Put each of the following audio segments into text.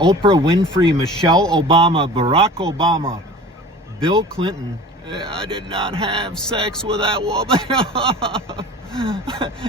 Oprah Winfrey, Michelle Obama, Barack Obama, Bill Clinton. I did not have sex with that woman.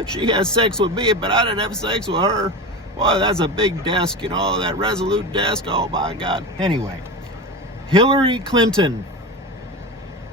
She has sex with me, but I didn't have sex with her. Boy, that's a big desk, you know, that Resolute desk. Oh, my God. Anyway, Hillary Clinton.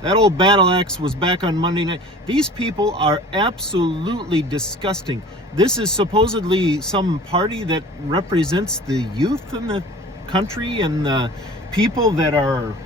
That old battle axe was back on Monday night. These people are absolutely disgusting. This is supposedly some party that represents the youth in the country and the people that are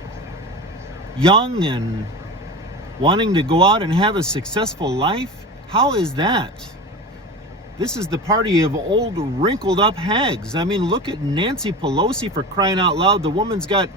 young and wanting to go out and have a successful life. How is that? This is the party of old wrinkled up hags. I mean, look at Nancy Pelosi, for crying out loud. The woman's got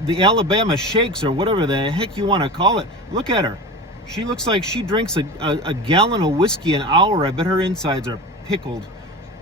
the Alabama shakes, or whatever the heck you want to call it. Look at her. She looks like she drinks a gallon of whiskey an hour. I bet her insides are pickled.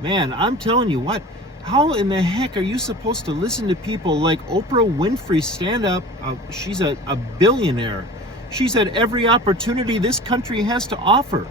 Man, I'm telling you what. How in the heck are you supposed to listen to people like Oprah Winfrey stand up? She's a billionaire. She's had every opportunity this country has to offer.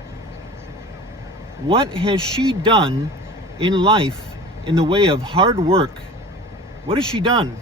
What has she done in life in the way of hard work? What has she done?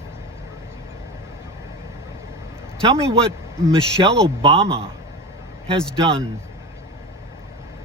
Tell me what Michelle Obama has done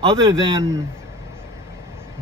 other than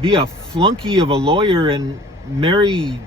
be a flunky of a lawyer and marry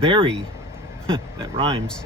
Barry. That rhymes.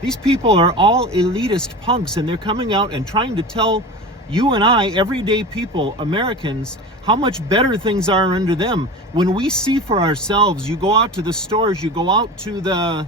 These people are all elitist punks, and they're coming out and trying to tell you and I, everyday people, Americans, how much better things are under them. When we see for ourselves, you go out to the stores, you go out to the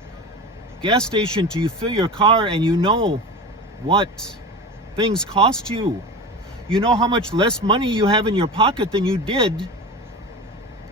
gas station to fill your car, and you know what things cost you. You know how much less money you have in your pocket than you did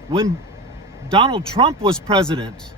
when Donald Trump was president.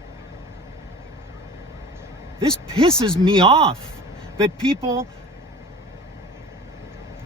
This pisses me off that people,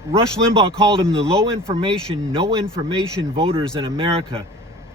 Rush Limbaugh called them the low information, no information voters in America.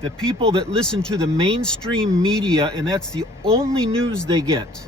The people that listen to the mainstream media, and that's the only news they get.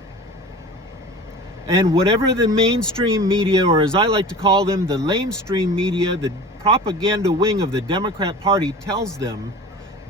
And whatever the mainstream media, or as I like to call them, the lamestream media, the propaganda wing of the Democrat Party tells them,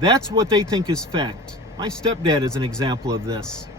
that's what they think is fact. My stepdad is an example of this.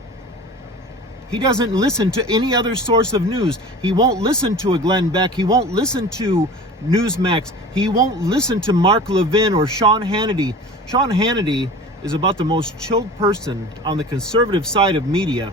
He doesn't listen to any other source of news. He won't listen to a Glenn Beck. He won't listen to Newsmax. He won't listen to Mark Levin or Sean Hannity. Sean Hannity is about the most chilled person on the conservative side of media.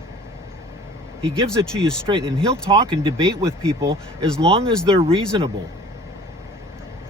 He gives it to you straight, and he'll talk and debate with people as long as they're reasonable.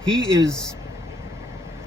He is,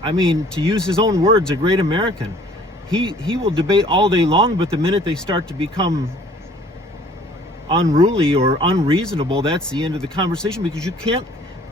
I mean, to use his own words, a great American. He will debate all day long, but the minute they start to become unruly or unreasonable, that's the end of the conversation, because you can't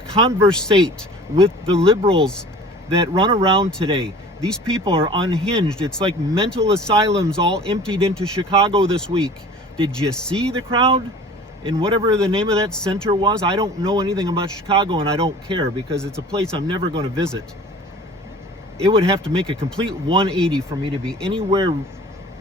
conversate with the liberals that run around today. These people are unhinged. It's like mental asylums all emptied into Chicago this week. Did you see the crowd in whatever the name of that center was? I don't know anything about Chicago, and I don't care, because it's a place I'm never going to visit. It would have to make a complete 180 for me to be anywhere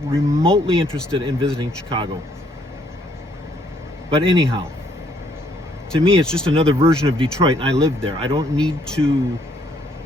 remotely interested in visiting Chicago. But anyhow, to me, it's just another version of Detroit, and I lived there. I don't need to.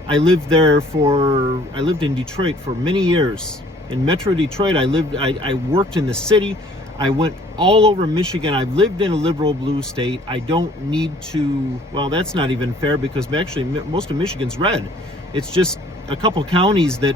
I lived in Detroit for many years. In Metro Detroit, I worked in the city. I went all over Michigan. I've lived in a liberal blue state. I don't need to, well, that's not even fair, because actually most of Michigan's red. It's just a couple counties that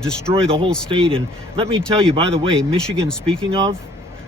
destroy the whole state. And let me tell you, by the way, Michigan, speaking of,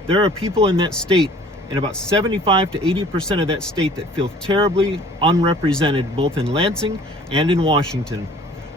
there are people in that state, and about 75 to 80% of that state, that feel terribly unrepresented, both in Lansing and in Washington,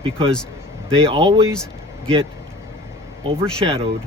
because they always get overshadowed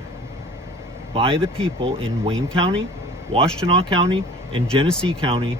by the people in Wayne County, Washtenaw County, and Genesee County,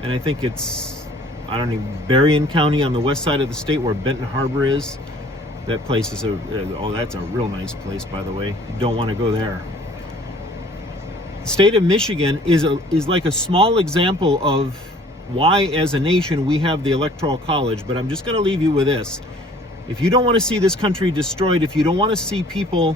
and I think it's, Berrien County on the west side of the state, where Benton Harbor is. That place is that's a real nice place, by the way. You don't want to go there. The state of Michigan is like a small example of why, as a nation, we have the Electoral College. But I'm just going to leave you with this. If you don't want to see this country destroyed, if you don't want to see people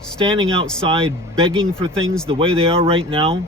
standing outside begging for things the way they are right now,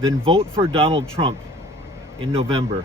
then vote for Donald Trump in November.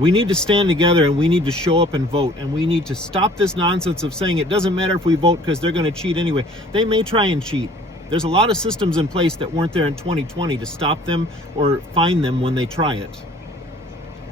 We need to stand together, and we need to show up and vote, and we need to stop this nonsense of saying it doesn't matter if we vote because they're going to cheat anyway. They may try and cheat. There's a lot of systems in place that weren't there in 2020 to stop them or find them when they try it.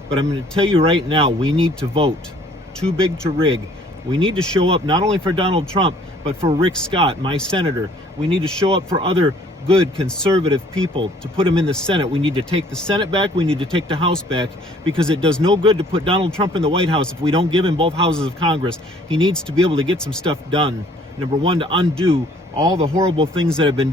But I'm going to tell you right now, we need to vote. Too big to rig. We need to show up not only for Donald Trump, but for Rick Scott, my senator. We need to show up for other good conservative people to put them in the Senate. We need to take the Senate back. We need to take the House back, because it does no good to put Donald Trump in the White House if we don't give him both houses of Congress. He needs to be able to get some stuff done. Number one, to undo all the horrible things that have been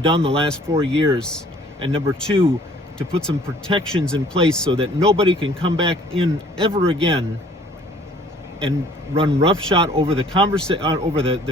done the last 4 years. And number two, to put some protections in place so that nobody can come back in ever again and run roughshod over the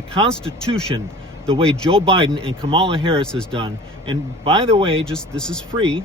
Constitution the way Joe Biden and Kamala Harris has done. And by the way, this is free.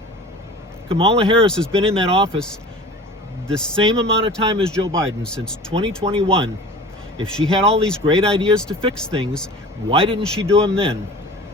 Kamala Harris has been in that office the same amount of time as Joe Biden, since 2021. If she had all these great ideas to fix things, why didn't she do them then?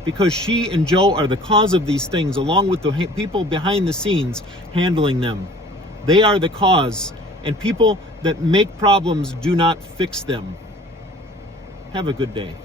Because she and Joe are the cause of these things, along with the people behind the scenes handling them. They are the cause. And people that make problems do not fix them. Have a good day.